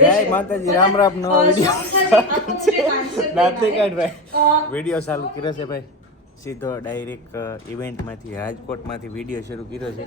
જય માતાજી, રામ રામ. નવો વિડીયો નાતે કાઢ ભાઈ વિડીયો ચાલુ કર્યો છે ભાઈ. સીધો ડાયરેક્ટ ઇવેન્ટમાંથી રાજકોટમાંથી વિડીયો શરૂ કર્યો છે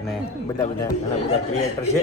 અને બધા ઘણા બધા ક્રિએટર છે.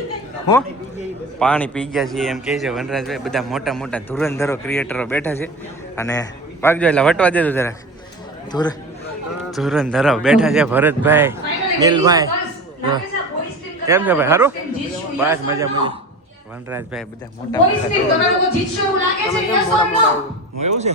હો પાણી પી ગયા છે એમ કહે છે વનરાજભાઈ. બધા મોટા મોટા ધુરંધરો ક્રિએટરો બેઠા છે અને ભાગજો એટલે વટવા દેજો જરાક. ધુરંધરો બેઠા છે. ભરતભાઈ, નીલભાઈ, કેમ છે ભાઈ? સારું, બસ મજા. વનરાજભાઈ બધા મોટા એવું છે.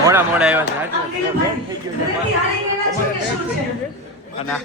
મોડા આવ્યા છે અને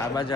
આ બાજુ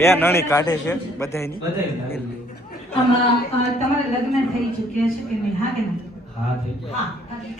બે નળી કાઢે છે બધાની. તમારા લગ્ન થઈ ચૂક્યા છે કે નહીં? હા કે નહીં? હા.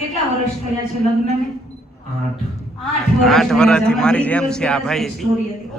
કેટલા વર્ષ થયા છે લગ્નને? 8 વર્ષથી મારી જેમ છે આ ભાઈ.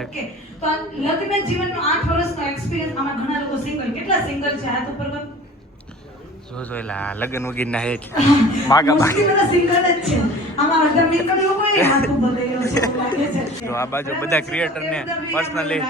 ઓકે, તો લગ્ન જીવનનો 8 વર્ષનો એક્સપીરિયન્સ. આમાં ઘણા લોકો સિંગલ. કેટલા સિંગલ છે હાથ ઉપર કર? જોઈલા લગ્ન વગીરના હે માગા બધા સિંગલ જ છે. આમાં અડધા નીકળ્યો કોઈ હાથ ઉપર દેલો છે લાગે છે. તો આ બાજુ બધા ક્રિએટર ને પર્સનલી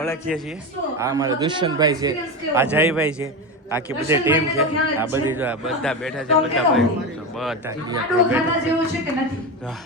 ઓળખીએ છીએ. આ અમારા દુષ્યંતભાઈ છે, આ જયભાઈ છે, આખી બધી ટીમ છે. આ બધી બધા બેઠા છે. બધા ભાઈ બધા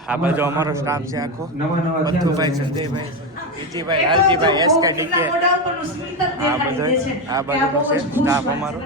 આ બાજુ અમારો સ્ટાફ છે આખો. બથુભાઈ, સંજયભાઈ, વિજયભાઈ, લાલજીભાઈ, એસકે ડીકે. આ બાજુ છે સ્ટાફ અમારો.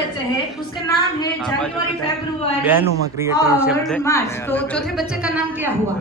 बच्चे हैं, उसका नाम है जनवरी फरवरी बहनों में क्रिएटर से बता मार्च. तो चौथे बच्चे का नाम क्या हुआ?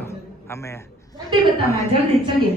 हमें जल्दी बताना, जल्दी चलिए.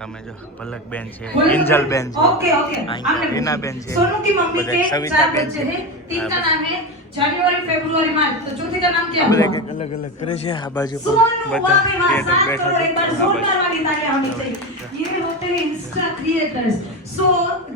हमें जो पलक बहन છે, इंजल बहन છે, ओके ओके, हमने रीना बहन છે, सोनू की मम्मी के सविता 4 बहन बच्चे છે. हैं. 3 का नाम है जनवरी फरवरी मार्च. तो चौथे का नाम क्या हुआ? अलग अलग करे છે. આ બાજુ सोनू બધા वाह वाह, ક્રિએટર साथ બેઠા करो, છે. एक बार આ जोरदार બાજુ वाली तालियां होनी चाहिए. ये होते हैं इंस्टा क्रिएटर्स. सो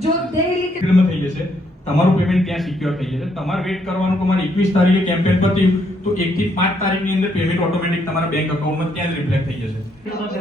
जो डेली ફિલ્મ થઈ જશે, તમારું પેમેન્ટ ત્યાં સિક્યોર થઈ જશે. તમારે વેઇટ કરવાનું કે મારે 21 તારીખે કેમ્પેન પત્યું તો 1 થી 5 તારીખની અંદર પેમેન્ટ ઓટોમેટિક તમારા બેંક એકાઉન્ટમાં ત્યાં જ રિફ્લેક્ટ થઈ જશે.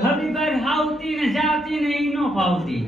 હબીબાઈ હાવતી ને જાવતી ને ઈ નો ફાવતી.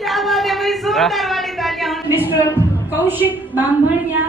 क्या बात है भाई, जोरदार वाली तालियां. मिस्टर कौशिक बामणिया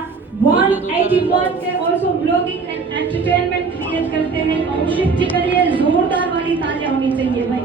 181 के also blogging and entertainment create करते हैं. कौशिक जी के लिए जोरदार वाली तालियां होनी चाहिए भाई.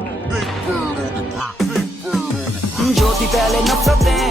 ज्योति पहले नफरतें,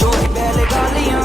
ज्योति पहले गालियां.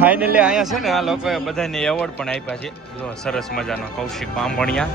ફાઇનલી અહીંયા છે ને આ લોકોએ બધાને એવોર્ડ પણ આપ્યા છે. જો સરસ મજાનો કૌશિક બામણિયા.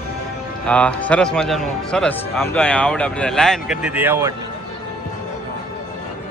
હા, સરસ મજાનું. સરસ. આમ તો અહીંયા આવડે બધા લાઈન કરી દીધી એવોર્ડ.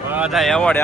બધા એવોર્ડ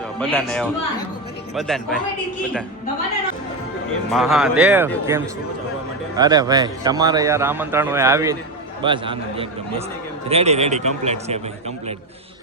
જો બધાને એવોર્ડ. બધાને ભાઈ બધા. મહાદેવ કેમ છે? અરે ભાઈ તમારે યાર આમંત્રણ હોય આવી. બસ આનંદ એકદમ મસ્ત. રેડી કમ્પ્લીટ છે ભાઈ, કમ્પ્લીટ.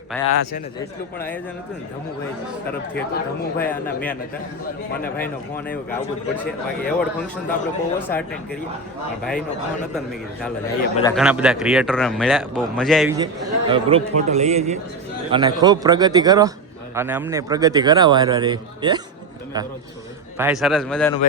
ભાઈ આ છે ને જેટલું પણ આયોજન હતું ને ધમુભાઈ તરફથી હતું. ધમુભાઈ આના મેન હતા. મને ભાઈનો ફોન આવ્યો કે આવવું જ પડશે. બાકી એવોર્ડ ફંક્શન તો આપણે બહુ ઓછા અટેન્ડ કરીએ. પણ ભાઈનો ફોન હતો ને મેં કીધું ચાલો જઈએ. બધા ઘણા બધા ક્રિએટરોને મળ્યા, બહુ મજા આવી છે. હવે ગ્રુપ ફોટો લઈએ છીએ અને ખૂબ પ્રગતિ કરો અને અમને પ્રગતિ કરાવો હારવા રહી. ભાઈ સરસ મજાનું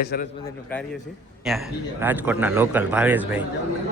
કાર્ય છે. અહીંયા રાજકોટના લોકલ ભાવેશભાઈ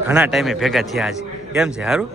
ઘણા ટાઈમે ભેગા થયા આજ. કેમ છે? સારું.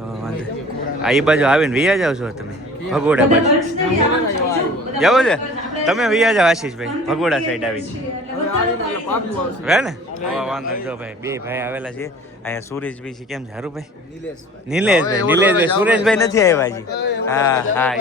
આ એ બાજુ આવીને વિયા જાવ છો તમે ભગોડા બાજુ જવું છે? તમે વિયા જાવ આશીષભાઈ ભગોડા સાઈડ આવી હે ને? વાંધો જો ભાઈ બે ભાઈ આવેલા છે અહીંયા. સુરેશભાઈ છે. કેમ છે? સારું ભાઈ. નિલેશભાઈ સુરેશભાઈ નથી આવ્યા હજી. હા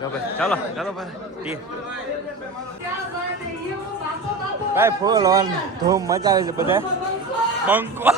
જો ભાઈ ચાલો ભાઈ ભાઈ ફૂલ ઓન ધૂમ મચાવે છે બધા. બંકો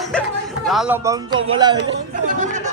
લાલો બંકો બોલાવે છે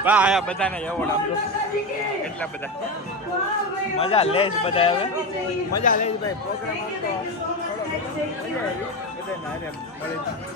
ભાઈ. આયા બધાને એવોર્ડ આપજો. એટલા બધા મજા લે છે બધા. હવે મજા લે છે ભાઈ. પ્રોગ્રામ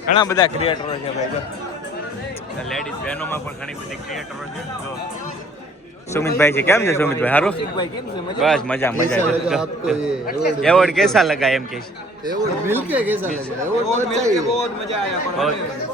ઘણા બધા ક્રિએટરો છે ભાઈ. જો લેડીઝ બહેનોમાં પણ ઘણી બધી ક્રિએટરો છે. જો सुमित जी કેમ છે? સુમિતભાઈ સારું? બસ મજા એવોર્ડ कैसा लगा एम के? एवोर्ड मिलके कैसा लगा? एवोर्ड मिलके बहुत मजा आया, पर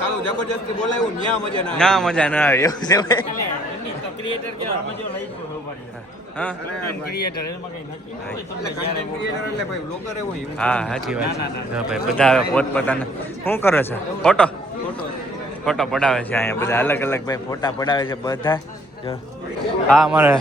सालो जबरदस्ती बोलायो न्या मजा ना ના મજા ના આવે એવું છે ભાઈ. તો ક્રિએટર કે મજો લઈ ગયો હા ક્રિએટર એમાં કઈ નક્કી ન હોય. તમને कॉन्टेंट क्रिएटर એટલે ભાઈ બ્લોગર એવો ઈ. હા સાચી વાત છે. જો ભાઈ બધા પોતપોતાના શું કરે છે? ફોટો પડાવે છે અહીંયા બધા. અલગ ભાઈ ફોટા પડાવે છે બધા. જો આ અમારે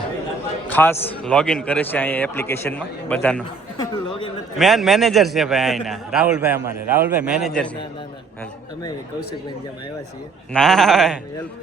ખાસ લોગિન કરે છે અહીંયા એપ્લિકેશનમાં બધાનો મેનેજર છે ભાઈ અહીંના રાહુલભાઈ અમારે રાહુલભાઈ મેનેજર છે અમે કૌશિકભાઈ જેમ આવ્યા છીએ ના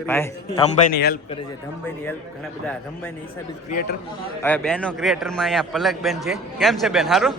ભાઈ ધમભાઈની હેલ્પ કરે છે ધમભાઈની હેલ્પ ઘણા બધા ધમભાઈની હિસાબે ક્રિએટર હવે બેનો ક્રિએટરમાં અહીંયા પલક બેન છે કેમ છે બેન હારું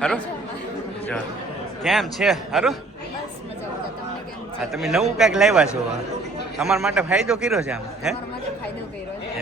હારું જો કેમ છે હારું હા તમે નવું કાંઈક લાવ્યા છો તમારા માટે ફાયદો કર્યો છે આમ હે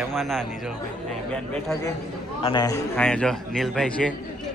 એમાં ના નહીં જો ભાઈ બેન બેઠા છે અને અહીંયા જો નીલભાઈ છે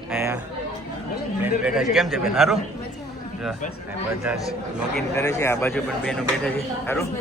અહીંયા બેન બેઠા છે કેમ છે બેન હારું જો બધા લોગિન કરે છે આ બાજુ પણ બેનો બેઠા છે સારું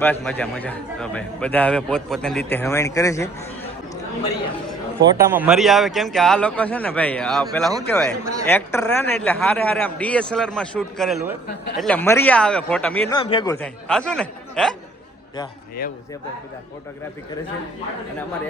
બસ મજા મજા તો ભાઈ બધા હવે પોતપોતાની રીતે હવાણી કરે છે ફોટામાં મરી આવે કેમ કે આ લોકો છે ને ભાઈ આ પેલા શું કહેવાય એક્ટર રહે ને એટલે હારે હારે આમ DSLR માં શૂટ કરેલું હોય એટલે મરિયા આવે ફોટા મેં ન ભેગું થાય હાશું ને હે એવું છે બધા ફોટોગ્રાફી કરે છે અને અમારે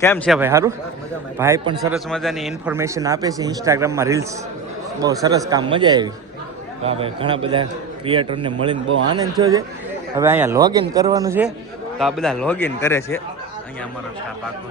કેમ છે ભાઈ સારું ભાઈ પણ સરસ મજાની ઇન્ફોર્મેશન આપે છે ઇન્સ્ટાગ્રામમાં રીલ્સ બહુ સરસ કામ મજા આવી હા ભાઈ ઘણા બધા ક્રિએટરને મળીને બહુ આનંદ થયો છે હવે અહીંયા લોગિન કરવાનું છે તો આ બધા લોગિન કરે છે અહીંયા અમારો સ્ટાફ આખો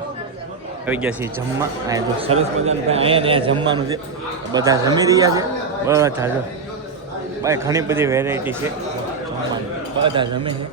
આવી ગયા છે જમવા અહીંયા તો સરસ મજાનું ભાઈ અહીંયા જમવાનું છે બધા જમી રહ્યા છે બધા જો ભાઈ ઘણી બધી વેરાયટી છે જમવાનું બધા જમે છે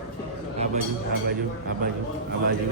આ બાજુ આ બાજુ આ બાજુ આ બાજુ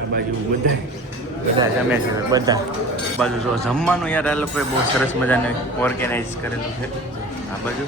આ બાજુ બધા જમે છે બધા બાજુ જો જમવાનું યાર આ લોકોએ બહુ સરસ મજાને ઓર્ગેનાઇઝ કરેલું છે આ બાજુ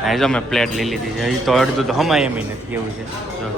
અહીં જો મેં પ્લેટ લઈ લીધી છે હજી તો અડધું તો હમાય એમ નથી એવું છે જો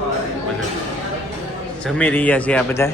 બધા જમી રહ્યા છે આ બધા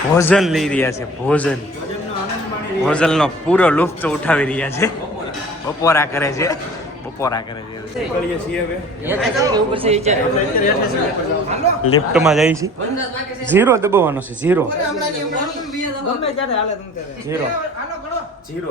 ભોજન લઈ રહ્યા છે ભોજનનો પૂરો લુફ્ત ઉઠાવી રહ્યા છે બપોરા કરે છે નીકળીએ છીએ હવે લિફ્ટમાં જઈએ છીએ 0 દબાવવાનો છે 0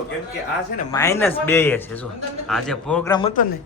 કેમ કે આ છે ને -2 છે જો આ જે પ્રોગ્રામ હતો ને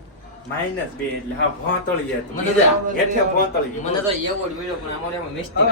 -2 એટલે હા ભોંતળી જાય હેઠે ભોંતળી મને તો એવોર્ડ મળ્યો પણ અમારે એમાં મિસ્ટેક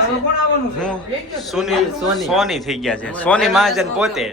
છે સોની થઈ ગયા છે સોની મહાજન પોતે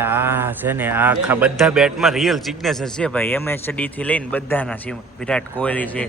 આ છે ને આખા બધા બેટમાં રિયલ સિગ્નેચર છે ભાઈ MSD થી લઈને બધાના છે વિરાટ કોહલી છે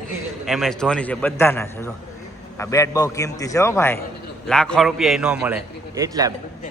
MS ધોની છે બધાના છે જો આ બેટ બહુ કિંમતી છે હો ભાઈ લાખો રૂપિયા ન મળે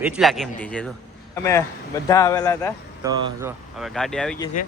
એટલા કિંમતી છે જો અમે બધા આવેલા હતા તો જો હવે ગાડી આવી ગઈ છે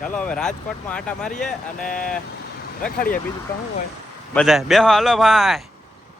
ચાલો હવે રાજકોટમાં આટા મારીએ અને રખડીએ બીજું તો શું હોય બધા બેહો હાલો ભાઈ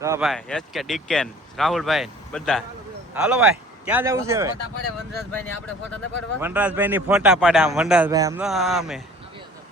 તો ભાઈ HK ડિકેન રાહુલભાઈ બધા હાલો ભાઈ ક્યાં જવું છે હવે વનરાજભાઈ ની ફોટા પાડે આમ વનરાજભાઈ આમ અમે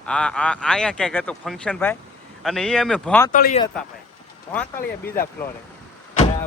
અહીંયા ક્યાંક હતું ફંક્શન ભાઈ અને એ અમે ભોંતળીએ હતા ભાઈ ભોંતળીએ બીજા ફ્લોરે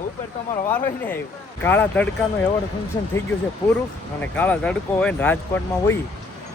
ઉપર તો અમારો વારો નહીં આવ્યો કાળા તડકાનું એવોર્ડ ફંક્શન થઈ ગયું છે પૂરું અને કાળા તડકો હોય ને રાજકોટમાં હોય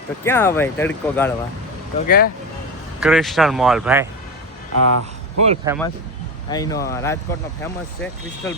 તો ક્યાં ભાઈ તડકો ગાળવા તો કે ક્રિસ્ટલ મોલ ભાઈ ફૂલ ફેમસ અહીંનો રાજકોટનો ફેમસ છે ક્રિસ્ટલ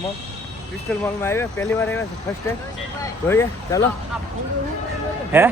મોલમાં આવ્યા પહેલી વાર આવ્યા છે ફર્સ્ટ ટાઈમ જોઈએ ચાલો હે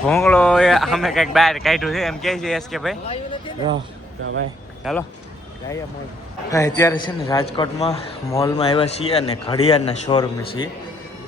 ભૂંગળો એ અમે કંઈક બહાર કાઢ્યું છે એમ કહે છે SK ભાઈ ચાલો જઈએ મોલ અત્યારે છે ને રાજકોટમાં મોલમાં આવ્યા છીએ અને ઘડિયાળના શોરૂમની છીએ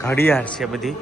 ઘડિયાળ છે બધી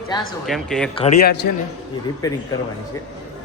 કેમ કે એક ઘડિયાળ છે ને એ રિપેરિંગ કરવાની છે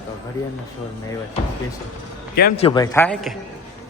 તો ઘડિયાળના શોરૂમમાં આવ્યા છે કેમ થયું ભાઈ થાય કે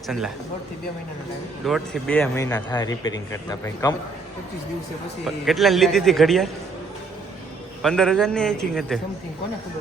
ચંદલા 1.5 થી 2 મહિના થાય રિપેરિંગ કરતા ભાઈ કમ 25 દિવસે પછી કેટલા લીધી હતી ઘડિયાળ 15,000 ની હતી કે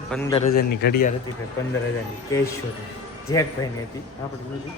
15,000 ની ઘડિયાળ હતી ભાઈ 15,000 ની કેશ હતી જેકભાઈ ની હતી આપણે નથી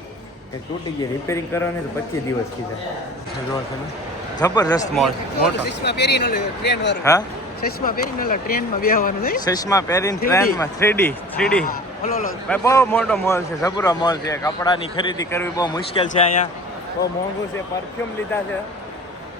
એક તૂટી ગઈ રિપેરિંગ કરવાની તો 25 દિવસ કીધા જો તમે જબરજસ્ત મોલ મોટો સસમા પહેરીને ટ્રેન વાળો હા સસમા પહેરીને ટ્રેનમાં બેહવાનું છે સસમા પહેરીને ટ્રેનમાં 3D ભાઈ બહુ મોટો મોલ છે જબરો મોલ છે કપડાની ખરીદી કરવી બહુ મુશ્કેલ છે અહીંયા બહુ મોંઘું છે પરફ્યુમ લીધા છે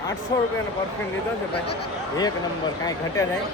800 રૂપિયાનો પરફ્યુમ લીધો છે ભાઈ એક નંબર કાંઈ ઘટે નહીં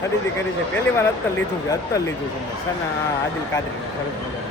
ખરીદી કરી છે પહેલી વાર અત્તર લીધું છે સના આદિલ કાદરી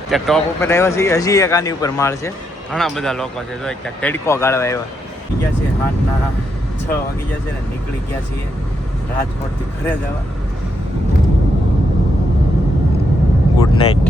ત્યાં ટોપ ઉપર આવ્યા છે હજી એક આની ઉપર માળ છે ઘણા બધા લોકો છે જો ત્યાં તડકો ગાળવા આવ્યા ગયા છે રાતના 6 વાગી ગયા છે ને નીકળી ગયા છીએ રાજકોટથી ઘરે જવા ગુડ નાઇટ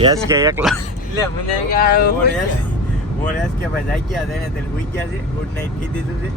યસ કે એકલા લે મને કે આયો યસ કે ભાઈ જાગ્યા તેને હોઈ ગયા છે ગુડ નાઇટ કીધી દીધું છે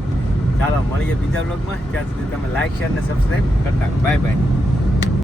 ચાલો મળીએ બીજા બ્લોગમાં ત્યાં સુધી તમે લાઈક શેર ને સબસ્ક્રાઇબ કરતા બાય બાય